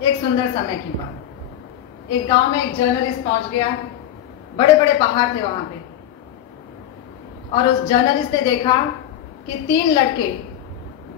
एक सुंदर समय की बात, एक गांव में एक जर्नलिस्ट पहुंच गया। बड़े बड़े पहाड़ थे वहां पे, और उस जर्नलिस्ट ने देखा कि 3 लड़के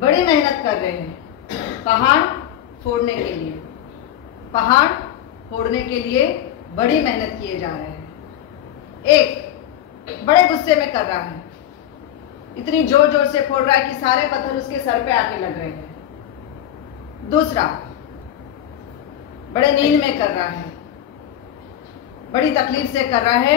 बड़ी मेहनत कर रहे हैं पहाड़ फोड़ने के लिए। पहाड़ फोड़ने के लिए बड़ी मेहनत किए जा रहे हैं। एक बड़े गुस्से में कर रहा है, इतनी जोर जोर से फोड़ रहा है कि सारे पत्थर उसके सर पे आके लग रहे हैं। दूसरा बड़े नींद में कर रहा है, बड़ी तकलीफ से कर रहा है,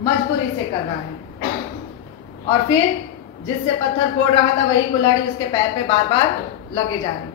मजबूरी से कर रहा है। और फिर जिससे पत्थर फोड़ रहा था वही कुल्हाड़ी उसके पैर पे बार बार लगे जा रही।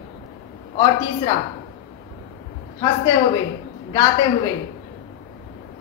और तीसरा हंसते हुए गाते हुए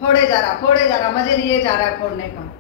फोड़े जा रहा, मजे लिए जा रहा है फोड़ने का।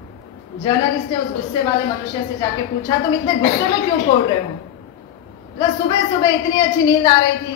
जर्नलिस्ट ने उस गुस्से वाले मनुष्य से जाके पूछा, तुम इतने गुस्से में क्यों फोड़ रहे हो? मतलब सुबह सुबह इतनी अच्छी नींद आ रही थी,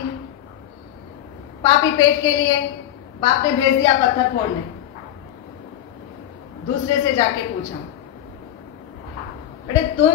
पापी पेट के लिए बाप ने भेज दिया पत्थर फोड़ने। दूसरे से जाके पूछा, बेटे तुम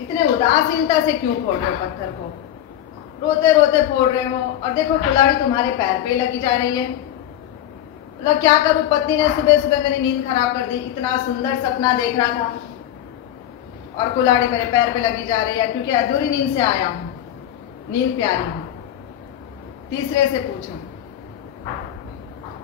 इतने उदासीनता से क्यों फोड़ रहे हो पत्थर को? रोते रोते फोड़ रहे हो, और देखो कुल्हाड़ी तुम्हारे पैर पे लगी जा रही है। मतलब क्या करूं, पत्नी ने सुबह सुबह मेरी नींद खराब कर दी। इतना सुंदर सपना देख रहा था और कुल्हाड़ी मेरे पैर पे लगी जा रही है, क्योंकि अधूरी नींद से आया हूं, नींद प्यारी है। तीसरे से पूछा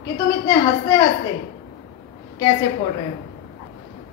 कि तुम इतने हंसते हंसते कैसे फोड़ रहे हो?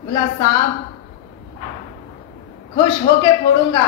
बोला, सांप खुश होके फोड़ूंगा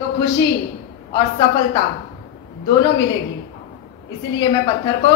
तो खुशी और सफलता दोनों मिलेगी, इसलिए मैं पत्थर को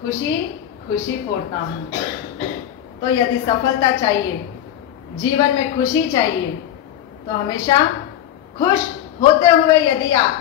खुशी खुशी फोड़ता हूं। तो यदि सफलता चाहिए, जीवन में खुशी चाहिए, तो हमेशा खुश होते हुए यदि आप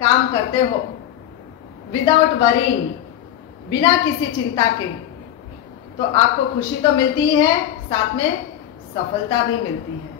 काम करते हो, विदाउट वरीइंग, बिना किसी चिंता के, तो आपको खुशी तो मिलती ही है, साथ में सफलता भी मिलती है।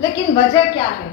लेकिन वजह क्या है?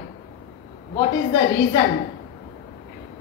What is the reason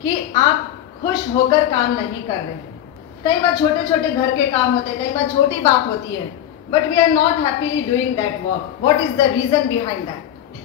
कि आप खुश होकर काम नहीं कर रहे हैं? कई बार छोटे छोटे घर के काम होते हैं, कई बार छोटी बात होती है, but we are not happily doing that work. What is the reason behind that?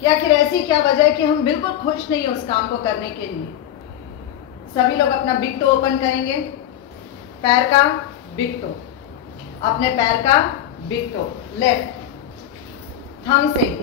कि आखिर ऐसी क्या वजह है कि हम बिल्कुल खुश नहीं हैं उस काम को करने के लिए? सभी लोग अपना बिग टो ओपन करेंगे, पैर का बिग टो, अपने पैर का बिग टो, लेफ्ट थंब से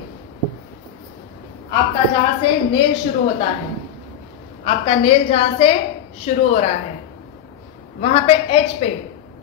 आपका जहां से नेल शुरू होता है, आपका नेल जहां से शुरू हो रहा है, वहां पे एच पे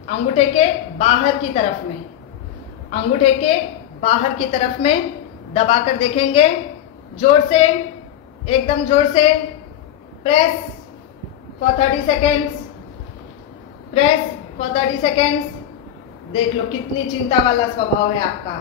अंगूठे के बाहर की तरफ में, अंगूठे के बाहर की तरफ में दबाकर देखेंगे, जोर से, एकदम जोर से, press for 30 seconds, press for 30 seconds. देख लो कितनी चिंता वाला स्वभाव है आपका।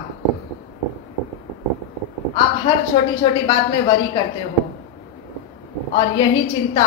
आप हर छोटी छोटी बात में वरी करते हो, और यही चिंता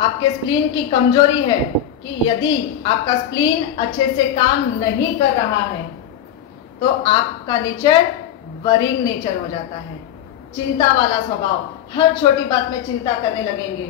आपके स्प्लीन की कमजोरी है कि यदि आपका स्प्लीन अच्छे से काम नहीं कर रहा है तो आपका नेचर वरिंग नेचर हो जाता है, चिंता वाला स्वभाव। हर छोटी बात में चिंता करने लगेंगे।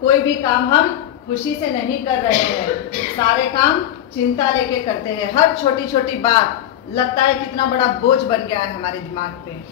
कोई भी काम हम खुशी से नहीं कर रहे हैं, सारे काम चिंता लेके करते हैं। हर छोटी छोटी बात लगता है कितना बड़ा बोझ बन गया है हमारे दिमाग पे।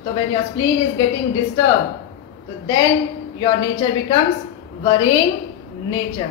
तो when your spleen is getting disturbed, तो then your nature becomes worrying nature।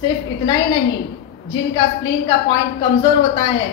सिर्फ इतना ही नहीं, जिनका स्प्लीन का पॉइंट कमजोर होता है,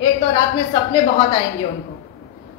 एक तो रात में सपने बहुत आएंगे उनको,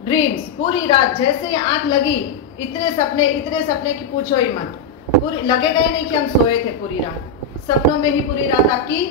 ड्रीम्स, पूरी रात जैसे ही आंख लगी इतने सपने कि पूछो ही मत। पूरी लगेगा ही नहीं कि हम सोए थे पूरी रात, सपनों में ही पूरी रात आपकी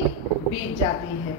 बीत जाती है।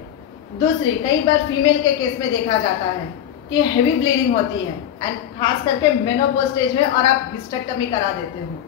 दूसरी, कई बार फीमेल के केस में देखा जाता है कि हेवी ब्लीडिंग होती है, एंड खास करके मेनोपॉज स्टेज में, और आप हिस्टेक्टमी करा देते हो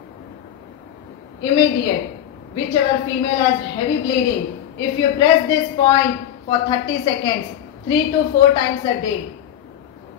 immediate. whichever female has heavy bleeding, if you press this point for 30 seconds 3 to 4 times a day,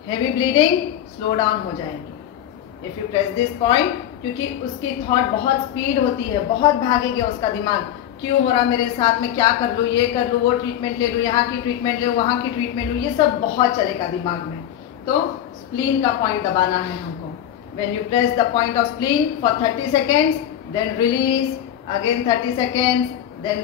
heavy bleeding slow down हो जाएगी। if you press this point, क्योंकि उसकी थॉट बहुत स्पीड होती है, बहुत भागेगा उसका दिमाग, क्यों हो रहा मेरे साथ में, क्या कर लूँ, ये कर लूँ, वो ट्रीटमेंट ले लूँ, यहाँ की ट्रीटमेंट ले लूँ, वहाँ की ट्रीटमेंट लूँ, ये सब बहुत चलेगा दिमाग में। तो स्प्लीन का पॉइंट दबाना है हमको। when you press the point of spleen for 30 seconds, then release, again 30 seconds, then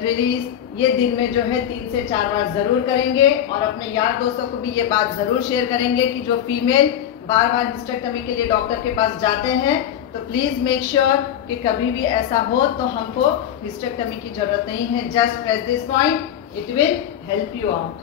release. ये दिन में जो है 3 से 4 बार जरूर करेंगे, और अपने यार दोस्तों को भी ये बात जरूर शेयर करेंगे कि जो फीमेल बार बार हिस्टेक्टमी के लिए डॉक्टर के पास जाते हैं, तो प्लीज मेक श्योर कि कभी भी ऐसा हो तो हमको हिस्टेक्टमी की जरूरत नहीं है। Just press this point, it will help you out.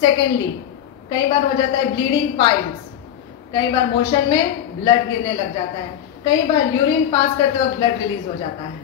Secondly, कई बार हो जाता है ब्लीडिंग पाइल्स, कई बार मोशन में ब्लड गिरने लग जाता है, कई बार यूरिन पास करते वक्त ब्लड रिलीज हो जाता है।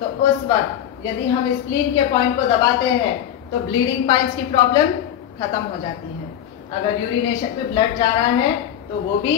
तो उस वक्त यदि हम स्प्लीन के पॉइंट को दबाते हैं तो ब्लीडिंग पाइल्स की प्रॉब्लम खत्म हो जाती है। अगर यूरिनेशन में ब्लड जा रहा है तो वो भी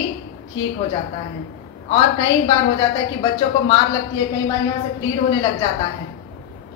ठीक हो जाता है। और कई बार हो जाता है कि बच्चों को मार लगती है, कई बार यहाँ से ब्लीड होने लग जाता है।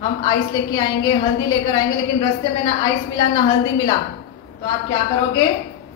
हम आइस लेके आएंगे, हल्दी लेकर आएंगे, लेकिन रास्ते में ना आइस मिला ना हल्दी मिला, तो आप क्या करोगे,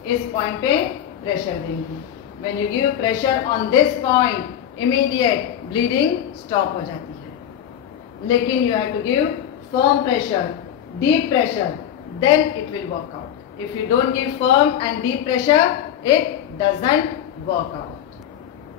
इस पॉइंट पे प्रेशर देंगे। When you give pressure on this point, immediate bleeding stop हो जाती है। लेकिन you have to give firm pressure, deep pressure, then it will work out. If you don't give firm and deep pressure, it doesn't work out.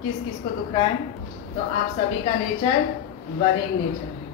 किस किस को दुख रहा है? तो आप सभी का नेचर वरिंग नेचर है,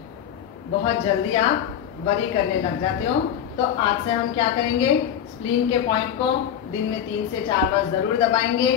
बहुत जल्दी आप वरी करने लग जाते हो। तो आज से हम क्या करेंगे, स्प्लीन के पॉइंट को दिन में 3 से 4 बार ज़रूर दबाएंगे,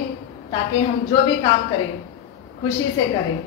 ताकि हम जो भी काम करें खुशी से करें।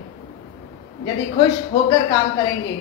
यदि खुश होकर काम करेंगे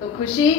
तो खुशी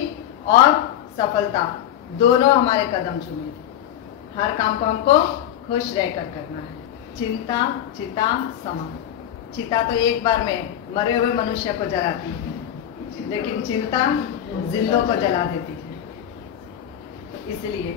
और सफलता दोनों हमारे कदम चूमेगी। हर काम को हमको खुश रहकर करना है। चिंता चिता समान। चिता तो एक बार में मरे हुए मनुष्य को जलाती है, लेकिन चिंता जिंदों को जला देती है। इसलिए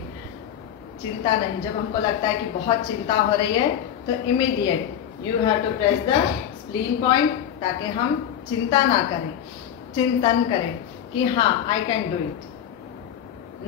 चिंता नहीं, जब हमको लगता है कि बहुत चिंता हो रही है तो immediate you have to press the spleen point, ताकि हम चिंता ना करें, चिंतन करें कि हाँ I can do it,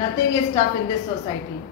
nothing is tough in this society.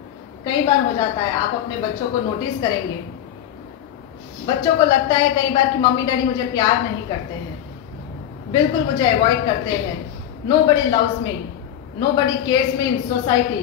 कई बार हो जाता है, आप अपने बच्चों को नोटिस करेंगे, बच्चों को लगता है कई बार कि मम्मी डैडी मुझे प्यार नहीं करते हैं, बिल्कुल मुझे अवॉइड करते हैं, nobody loves me, nobody cares me in society.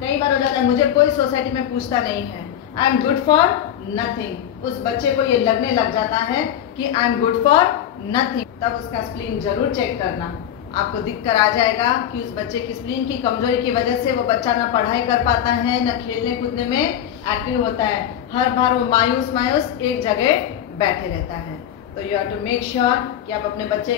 कई बार हो जाता है मुझे कोई सोसाइटी में पूछता नहीं है, I am good for nothing. उस बच्चे को ये लगने लग जाता है कि I am good for nothing. तब उसका स्प्लीन जरूर चेक करना, आपको दिख कर आ जाएगा कि उस बच्चे की स्प्लीन की कमजोरी की वजह से वो बच्चा ना पढ़ाई कर पाता है, ना खेलने कूदने में एक्टिव होता है, हर बार वो मायूस मायूस एक जगह बैठे रहता है। तो you have to make sure कि आप अपने बच्चे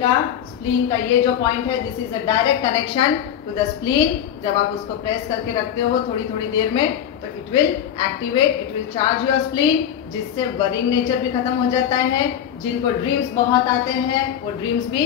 का स्प्लीन का ये जो पॉइंट है, this is a direct connection to the spleen. जब आप उसको प्रेस करके रखते हो थोड़ी थोड़ी देर में, तो it will activate, it will charge your spleen, जिससे वरिंग नेचर भी खत्म हो जाता है। जिनको ड्रीम्स बहुत आते हैं वो ड्रीम्स भी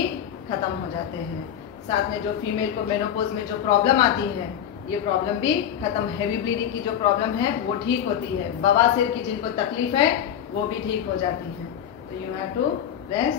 खत्म हो जाते हैं। साथ में जो फीमेल को मेनोपॉज में जो प्रॉब्लम आती है, ये प्रॉब्लम भी खत्म, हैवी ब्लीडिंग की जो प्रॉब्लम है वो ठीक होती है, बवासीर की जिनको तकलीफ है वो भी ठीक हो जाती है। तो you have to press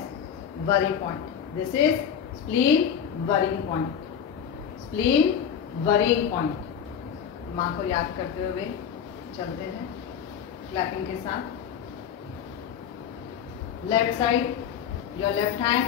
worry point, this is spleen worrying point, spleen worrying point. माँ को याद करते हुए चलते हैं क्लैपिंग के साथ। Left side, your left hand,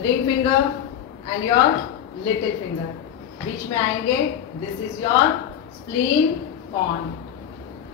ring finger and your little finger बीच में आएंगे। This is your spleen point,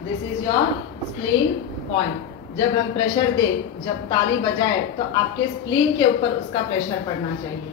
this is your spleen point. जब हम प्रेशर दें, जब ताली बजाए, तो आपके स्प्लीन के ऊपर उसका प्रेशर पड़ना चाहिए।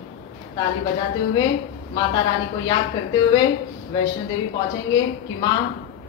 ताली बजाते हुए माता रानी को याद करते हुए वैष्णो देवी पहुंचेंगे कि माँ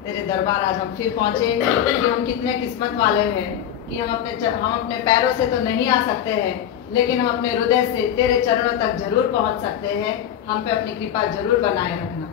तेरे दरबार आज हम फिर पहुंचे, कि हम कितने किस्मत वाले हैं कि हम अपने पैरों से तो नहीं आ सकते हैं, लेकिन हम अपने हृदय से तेरे चरणों तक जरूर पहुंच सकते हैं। हम पे अपनी कृपा जरूर बनाए रखना।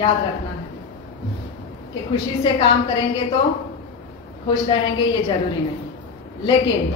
याद रखना है कि खुशी से काम करेंगे तो खुश रहेंगे, ये जरूरी नहीं, लेकिन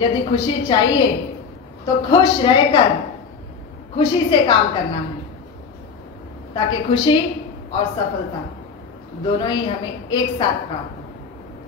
यदि खुशी चाहिए तो खुश रहकर खुशी से काम करना है, ताकि खुशी और सफलता दोनों ही हमें एक साथ प्राप्त हो।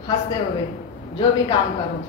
हंसते हुए जो भी काम करो,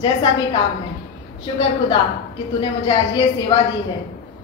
जैसा भी काम है, शुक्र खुदा कि तूने मुझे आज ये सेवा दी है।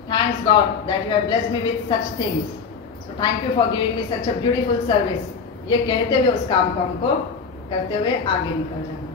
Thanks God that you have blessed me with such things, so thank you for giving me such a beautiful service. ये कहते हुए उस काम को हमको करते हुए आगे निकल जाना।